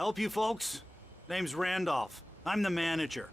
Help you folks? Name's Randolph. I'm the manager.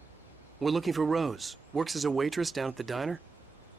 We're looking for Rose. Works as a waitress down at the diner.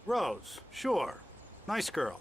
Rose, sure. Nice girl.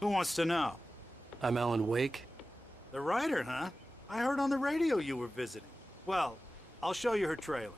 Who wants to know? I'm Alan Wake. The writer, huh? I heard on the radio you were visiting. Well, I'll show you her trailer.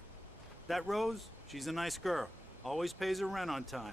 That Rose, she's a nice girl. Always pays her rent on time.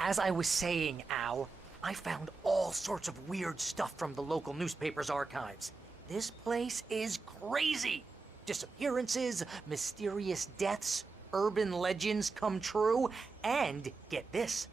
As I was saying, Al, I found all sorts of weird stuff from the local newspaper's archives. This place is crazy. Disappearances, mysterious deaths, urban legends come true, and get this,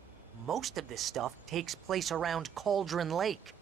most of this stuff takes place around Cauldron Lake.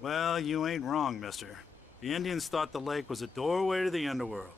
Well, you ain't wrong, mister. The Indians thought the lake was a doorway to the underworld.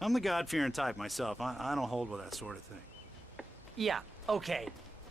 I'm the God-fearing type myself. I don't hold with that sort of thing. Yeah, okay.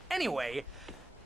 Anyway,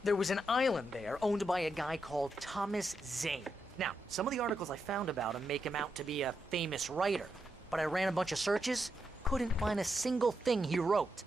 there was an island there owned by a guy called Thomas Zane. Now, some of the articles I found about him make him out to be a famous writer, but I ran a bunch of searches, couldn't find a single thing he wrote.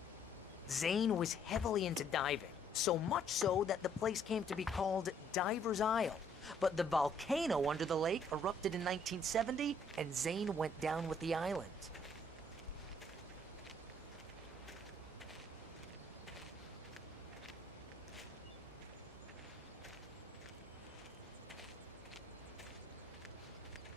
Zane was heavily into diving, so much so that the place came to be called Diver's Isle. But the volcano under the lake erupted in 1970, and Zane went down with the island.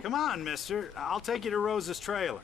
Come on, mister. I'll take you to Rose's trailer.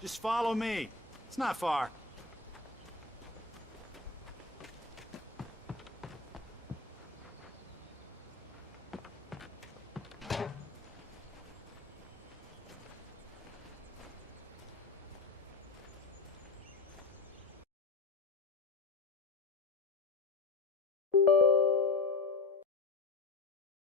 Just follow me. It's not far.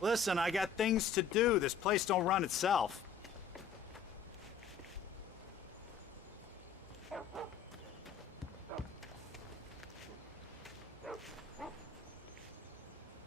Listen, I got things to do. This place don't run itself.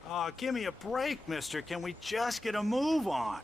Oh, give me a break, mister. Can we just get a move on?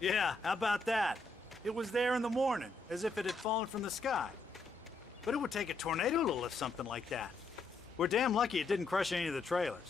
Yeah, how about that? It was there in the morning, as if it had fallen from the sky. But it would take a tornado to lift something like that. We're damn lucky it didn't crush any of the trailers.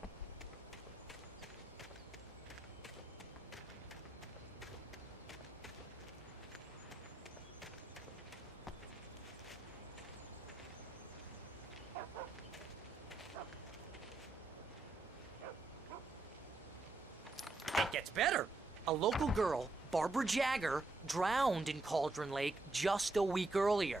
Gets better. A local girl, Barbara Jagger, drowned in Cauldron Lake just a week earlier.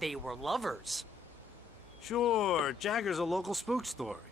They were lovers. Sure, Jagger's a local spook story.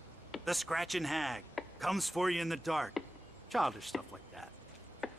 The Scratching Hag comes for you in the dark. Childish stuff like that.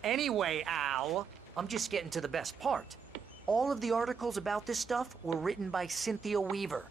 Anyway, Al, I'm just getting to the best part. All of the articles about this stuff were written by Cynthia Weaver.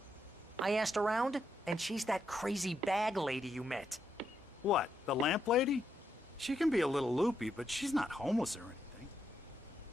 I asked around, and she's that crazy bag lady you met. What, the lamp lady? She can be a little loopy, but she's not homeless or anything.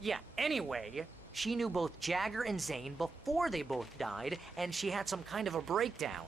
Yeah, anyway, she knew both Jagger and Zane before they both died, and she had some kind of a breakdown.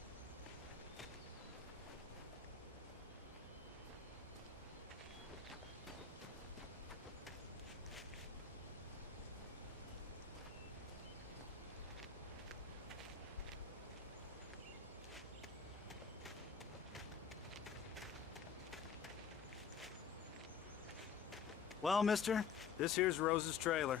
Well, mister, this here's Rose's trailer.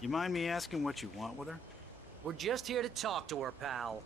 You mind me asking what you want with her? We're just here to talk to her, pal.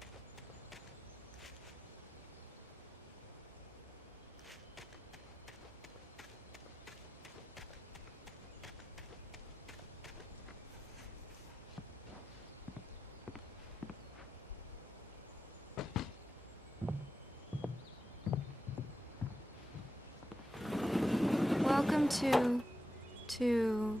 Welcome to...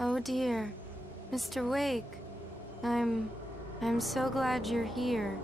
Oh dear, Mr. Wake. I'm so glad you're here.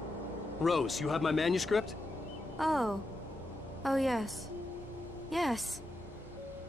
Rose, you have my manuscript? Oh. Oh yes. Yes.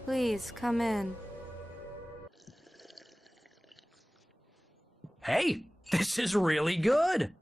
Please, come in. Hey, this is really good.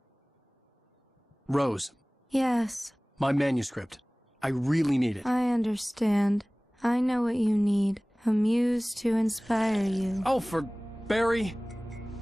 Rose, Yes, my manuscript. I really need it. I understand. I know what you need. A muse to inspire you. Oh, for Barry?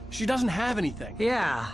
She doesn't have anything. Yeah,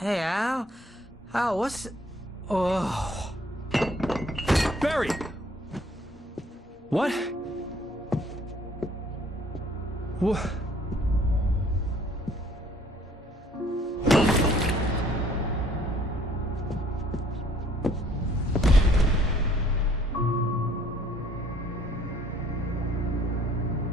hey, Al? Al, what's... Oh... Barry! What? What?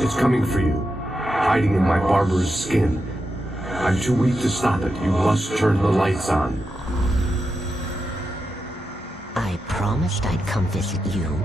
It's coming for you, hiding in my barber's skin. I'm too weak to stop it. You must turn the lights on. I promised I'd come visit you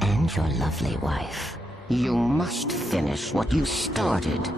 and your lovely wife. You must finish what you started.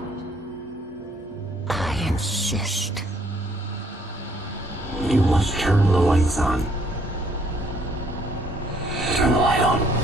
I insist. You must turn the lights on. Turn the light on.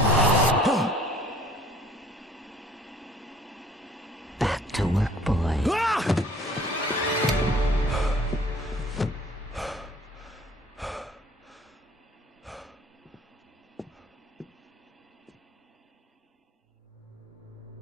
Back to work, boy.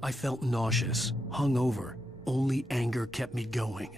I felt nauseous, hungover. Only anger kept me going.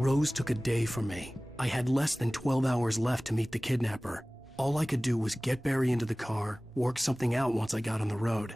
Rose took a day from me. I had less than 12 hours left to meet the kidnapper. All I could do was get Barry into the car, work something out once I got on the road.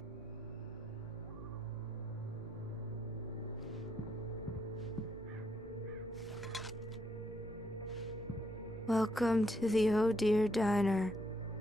Welcome to the Oh Dear Diner.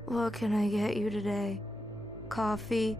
What can I get you today? Coffee?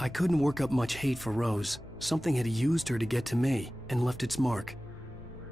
I couldn't work up much hate for Rose. Something had used her to get to me and left its mark.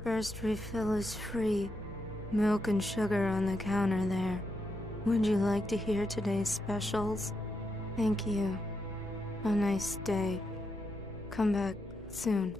First refill is free. Milk and sugar on the counter there. Would you like to hear today's specials? Thank you. A nice day. Come back soon.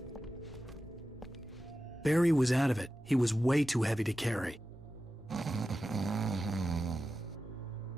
Barry was out of it. He was way too heavy to carry.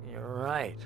You're right.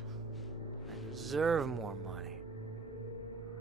I deserve more money.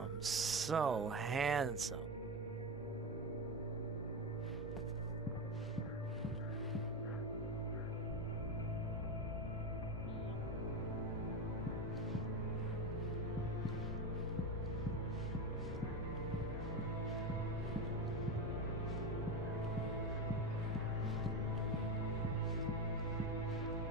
I'm so handsome.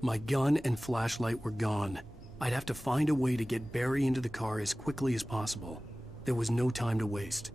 My gun and flashlight were gone. I'd have to find a way to get Barry into the car as quickly as possible. There was no time to waste.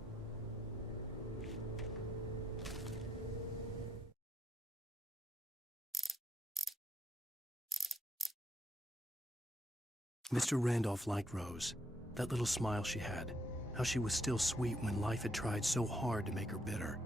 Mr. Randolph liked Rose. That little smile she had. How she was still sweet when life had tried so hard to make her bitter.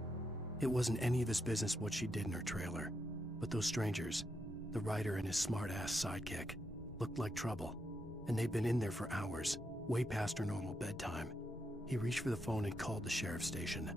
It wasn't any of his business what she did in her trailer. But those strangers, the writer and his smart-ass sidekick, looked like trouble. And they'd been in there for hours, way past her normal bedtime. He reached for the phone and called the sheriff's station.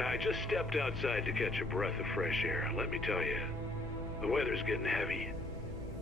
I just stepped outside to catch a breath of fresh air. Let me tell you, the weather's getting heavy.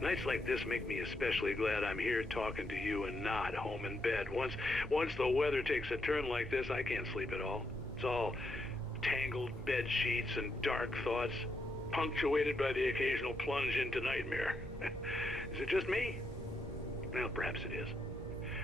Nights like this make me especially glad I'm here talking to you and not home in bed. Once the weather takes a turn like this, I can't sleep at all. It's all tangled bed sheets and dark thoughts, punctuated by the occasional plunge into nightmare. Is it just me? Well, perhaps it is.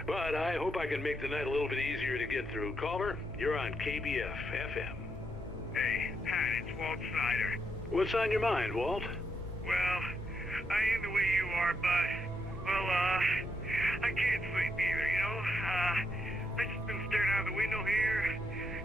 But I hope I can make the night a little bit easier to get through. Caller, you're on KBF FM. Hey, Pat, it's Walt Snyder. What's on your mind, Walt? Well, I am the way you are, but, well, I can't sleep either, you know? I just been staring out the window here,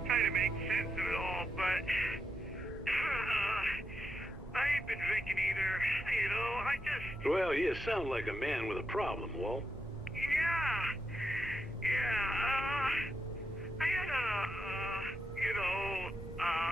trying to make sense of it all, but, I ain't been drinking either, you know, I just... Well, you sound like a man with a problem, Walt. I had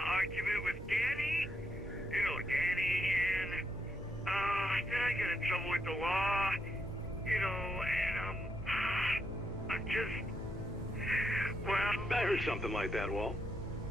argument with Danny, and, then I got in trouble with the law, and, I'm just, well... I heard something like that, Walt.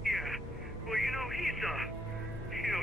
Yeah, well,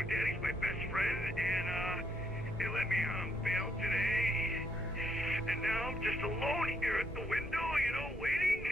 Danny's my best friend, and, they let me on bail today, and now I'm just alone here at the window, waiting.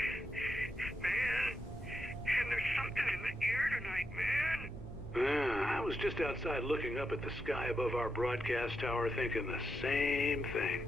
Man, and there's something in the air tonight, man. I was just outside looking up at the sky above our broadcast tower thinking the same thing.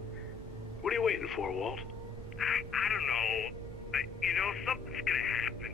What are you waiting for, Walt? I don't know. Something's gonna happen.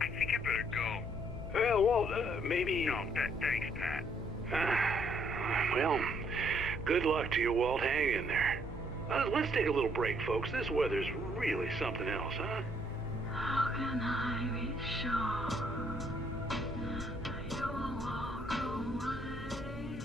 I think I better go. Well, Walt, maybe... No, thanks, Pat. Well, good luck to you, Walt. Hang in there. Let's take a little break, folks. This weather's really something else, huh? How can I be sure that you will walk away?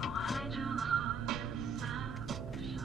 Why'd you love deception?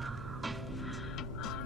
How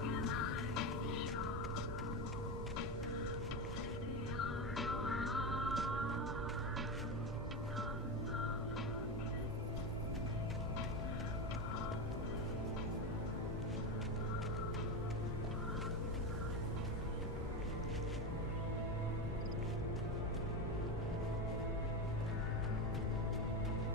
can I be sure?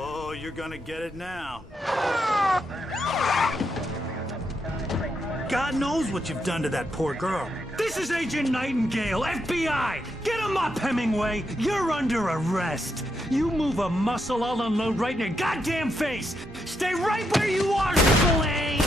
Oh, you're gonna get it now. God knows what you've done to that poor girl. This is Agent Nightingale, FBI! Get him up, Hemingway! You're under arrest! You move a muscle, I'll unload right in your goddamn face! Stay right where you are, Spillane!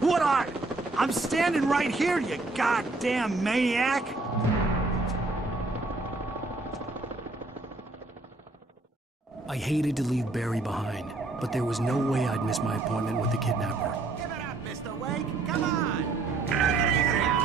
What are? I'm standing right here, you goddamn maniac! I hated to leave Barry behind, but there was no way I'd miss my appointment with the kidnapper. Give it up, Mr. Wake. Come on. Get after him.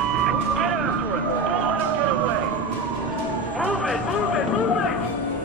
Don't let him get away. Move it, move it, move it.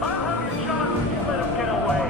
I'll have your shot if you let him get away.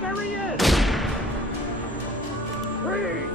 There he is! Freeze!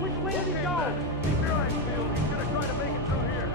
Which way did he go? Keep your eyes peeled. He's gonna try to make it through here.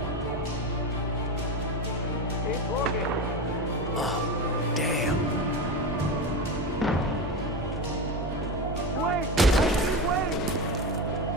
Keep looking. Oh, damn. Wait! Wait!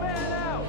Man out!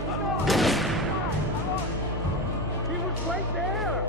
He was right there!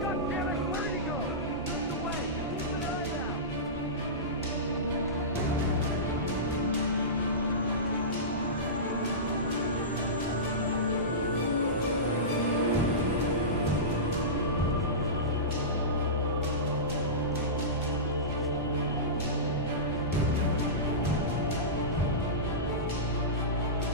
God damn it! Where did he go? Just away! Keep an eye out!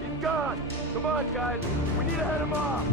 He's gone! Come on, guys! We need to head him off!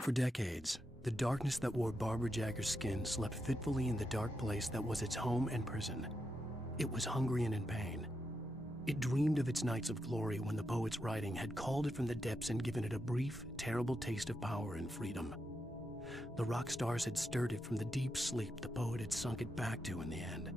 For decades, the darkness that wore Barbara Jagger's skin slept fitfully in the dark place that was its home and prison. It was hungry and in pain. It dreamed of its nights of glory when the poet's writing had called it from the depths and given it a brief, terrible taste of power and freedom. The rock stars had stirred it from the deep sleep the poet had sunk it back to in the end.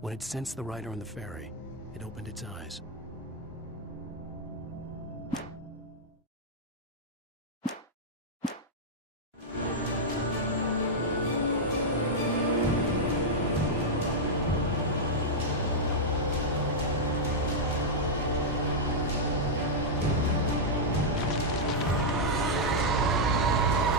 When it sensed the writer on the ferry, it opened its eyes.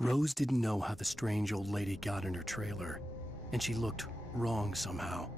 Rose didn't know how the strange old lady got in her trailer, and she looked wrong somehow.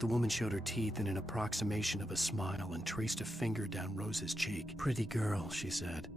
The woman showed her teeth in an approximation of a smile and traced a finger down Rose's cheek. "Pretty girl," she said.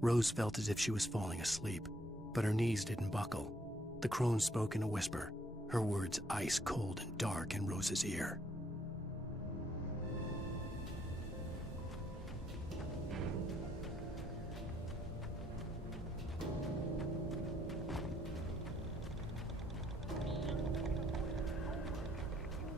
Rose felt as if she was falling asleep, but her knees didn't buckle. The crone spoke in a whisper, her words ice cold and dark in Rose's ear.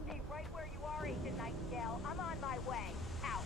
Stay right where you are, Agent Nightingale. I'm on my way. Out.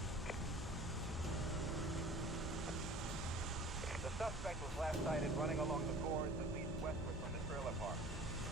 The suspect was last sighted running along the gorge that leads westward from the trailer park.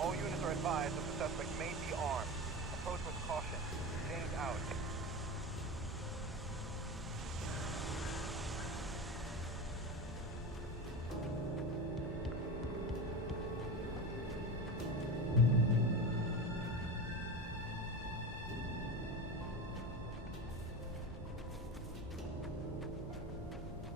All units are advised that the suspect may be armed. Approach with caution. James out.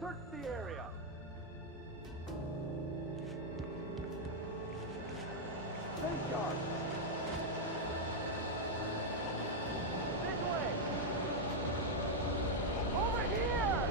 Search the area! Stay sharp! This way! Over here!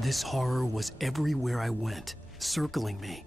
This horror was everywhere I went, circling me.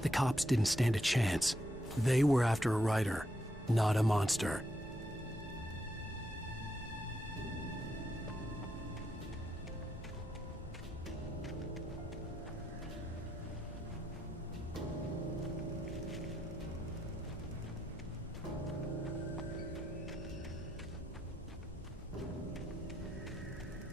The cops didn't stand a chance. They were after a writer, not a monster.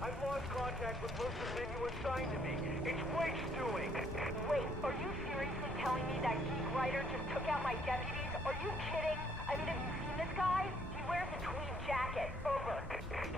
I've lost contact with most of the men you assigned to me. It's Wake's doing. Wait, are you seriously telling me that geek writer just took out my deputies? Are you kidding? I mean, have you seen this guy? He wears a tweed jacket. Over.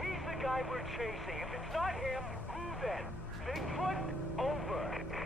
He's the guy we're chasing. If it's not him, who then? Bigfoot? Over.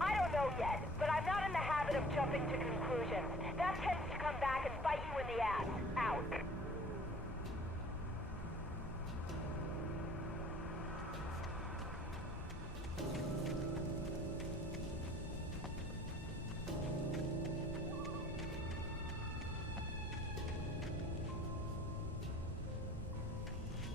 I don't know yet, but I'm not in the habit of jumping to conclusions. That tends to come back and bite you in the ass. Out.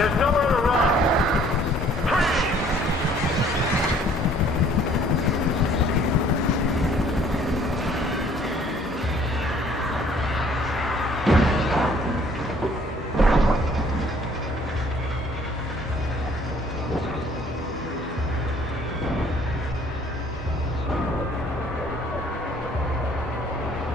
There's nowhere to run. Freeze!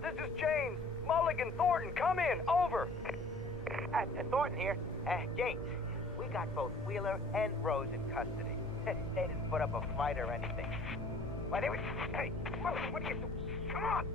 This is James. Mulligan, Thornton, come in. Over. Thornton here. James, we got both Wheeler and Rose in custody. They didn't put up a fight or anything. Why, they were... Hey, Mulligan, what are you doing? Come on.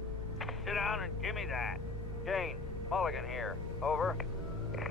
Sit down and give me that. James, Mulligan here. Over.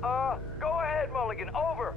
Go ahead, Mulligan. Over.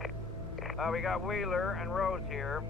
We got Wheeler and Rose here.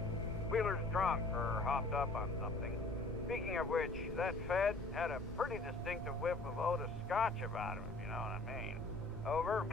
Wheeler's drunk or hopped up on something. Speaking of which, that Fed had a pretty distinctive whiff of Otis Scotch about him, if you know what I mean. Over.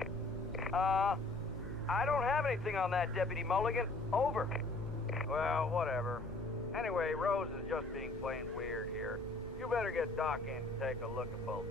I don't have anything on that, Deputy Mulligan. Over. Well, whatever. Anyway, Rose is just being plain weird here. You better get Doc in to take a look at both.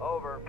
Over.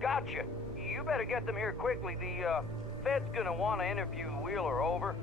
Gotcha. You better get them here quickly. The, Fed's gonna want to interview Wheeler. Over.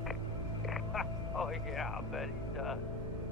Oh, yeah, I'll bet he does.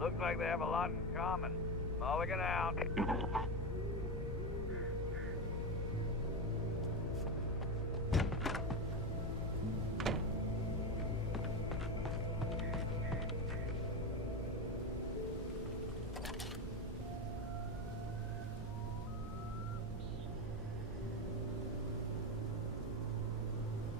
Looks like they have a lot in common. Mulligan out.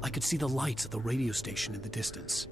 I could see the lights of the radio station in the distance.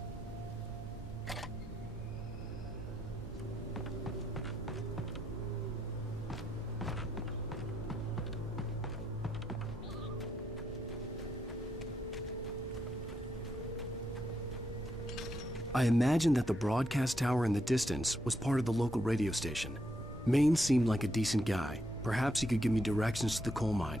I imagined that the broadcast tower in the distance was part of the local radio station. Maine seemed like a decent guy, Perhaps he could give me directions to the coal mine.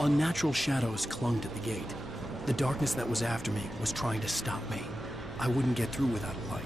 Unnatural shadows clung to the gate. The darkness that was after me was trying to stop me. I wouldn't get through without a light.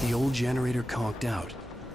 The old generator conked out.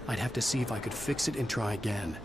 I'd have to see if I could fix it and try again.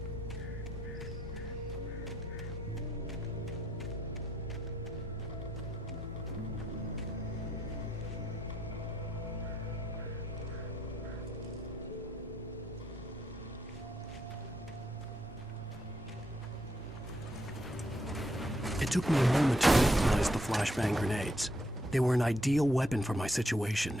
It took me a moment to recognize the flashbang grenades. They were an ideal weapon for my situation.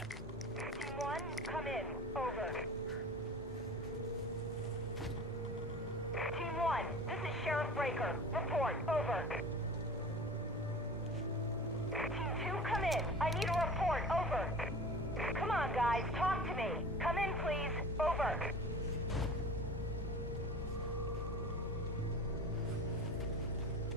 Team 1, come in. Over. Team 1, this is Sheriff Breaker. Report. Over.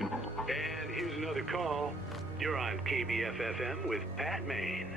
And here's another call. You're on KBFFM with Pat Maine.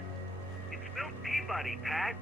It's Milt Peabody, Pat.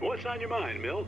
What's on your mind, Milt?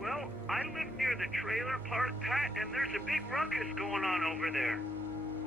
Well, I live near the trailer park, Pat, and there's a big ruckus going on over there.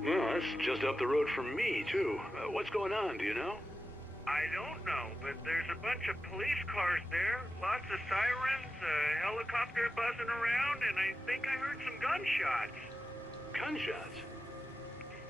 Well, that's just up the road from me, too. What's going on, do you know? I don't know, but there's a bunch of police cars there, lots of sirens, a helicopter buzzing around, and I think I heard some gunshots. Gunshots?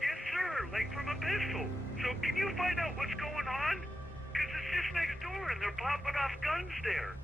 Yes, sir, like from a pistol. So can you find out what's going on? Because it's just next door and they're popping off guns there.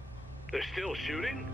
They're still shooting?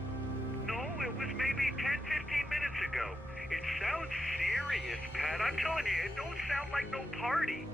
No, it was maybe 10, 15 minutes ago. It sounds serious, Pat. I'm telling you, it don't sound like no party.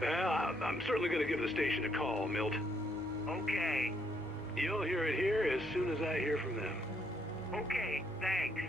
Well, I'm certainly going to give the station a call, Milt. Okay. You'll hear it here as soon as I hear from them. Okay, thanks.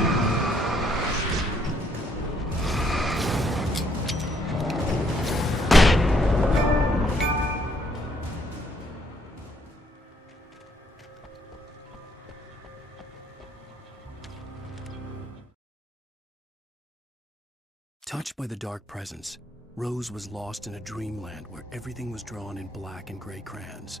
Touched by the dark presence, Rose was lost in a dreamland where everything was drawn in black and gray crayons.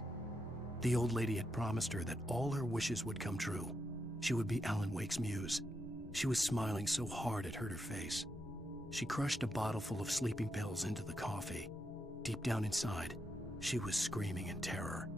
The old lady had promised her that all her wishes would come true. She would be Alan Wake's muse. She was smiling so hard it hurt her face. She crushed a bottle full of sleeping pills into the coffee. Deep down inside, she was screaming in terror.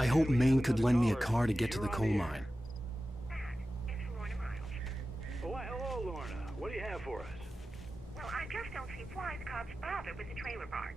I hoped Maine could lend me a car to get to the coal mine. Oh, why, hello, Lorna. What do you have for us? Well, I just don't see why the cops bother with the trailer park.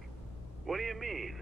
What do you mean?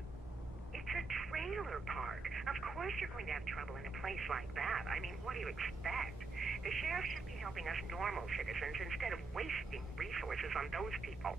It's a trailer park. Of course you're going to have trouble in a place like that. I mean, what do you expect? The sheriff should be helping us normal citizens instead of wasting resources on those people.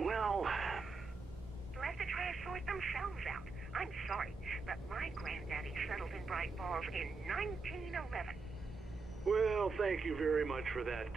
Well... Let the trash sort themselves out. I'm sorry, but my granddaddy settled in Bright Falls in 1911. Well, thank you very much for that,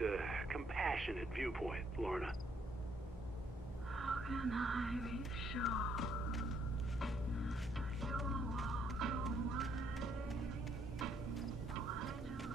compassionate viewpoint, Lorna. How can I be sure that you will walk away? Why do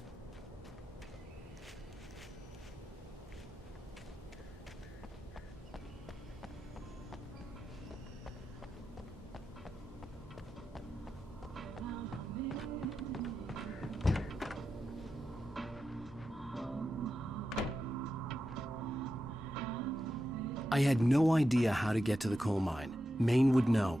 I had no idea how to get to the coal mine. Maine would know,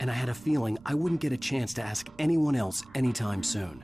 and I had a feeling I wouldn't get a chance to ask anyone else anytime soon.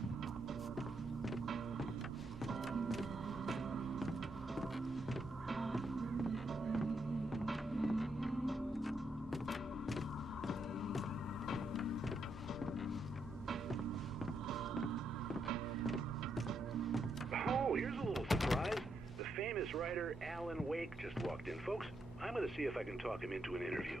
Oh, here's a little surprise. The famous writer Alan Wake just walked in. Folks, I'm going to see if I can talk him into an interview.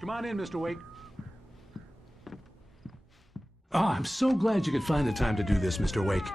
Come on in, Mr. Wake. Oh, I'm so glad you could find the time to do this, Mr. Wake.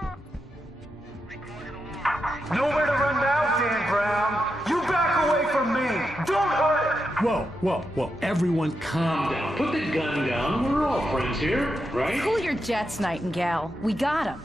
Nowhere to run now, Dan Brown. You back away from me. Don't hurt it. Whoa. Everyone calm down. Put the gun down. We're all friends here, right? Cool your jets, Nightingale. We got him.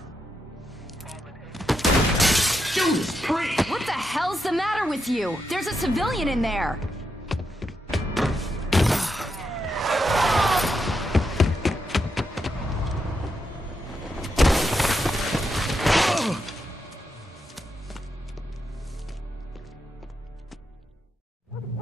Judas Priest! What the hell's the matter with you? There's a civilian in there.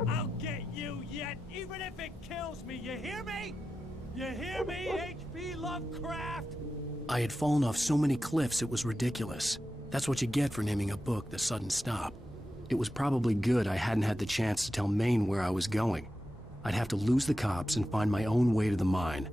I'll get you yet, even if it kills me. You hear me? You hear me, H.P. Lovecraft? I had fallen off so many cliffs it was ridiculous. That's what you get for naming a book The Sudden Stop. It was probably good I hadn't had the chance to tell Maine where I was going. I'd have to lose the cops and find my own way to the mine.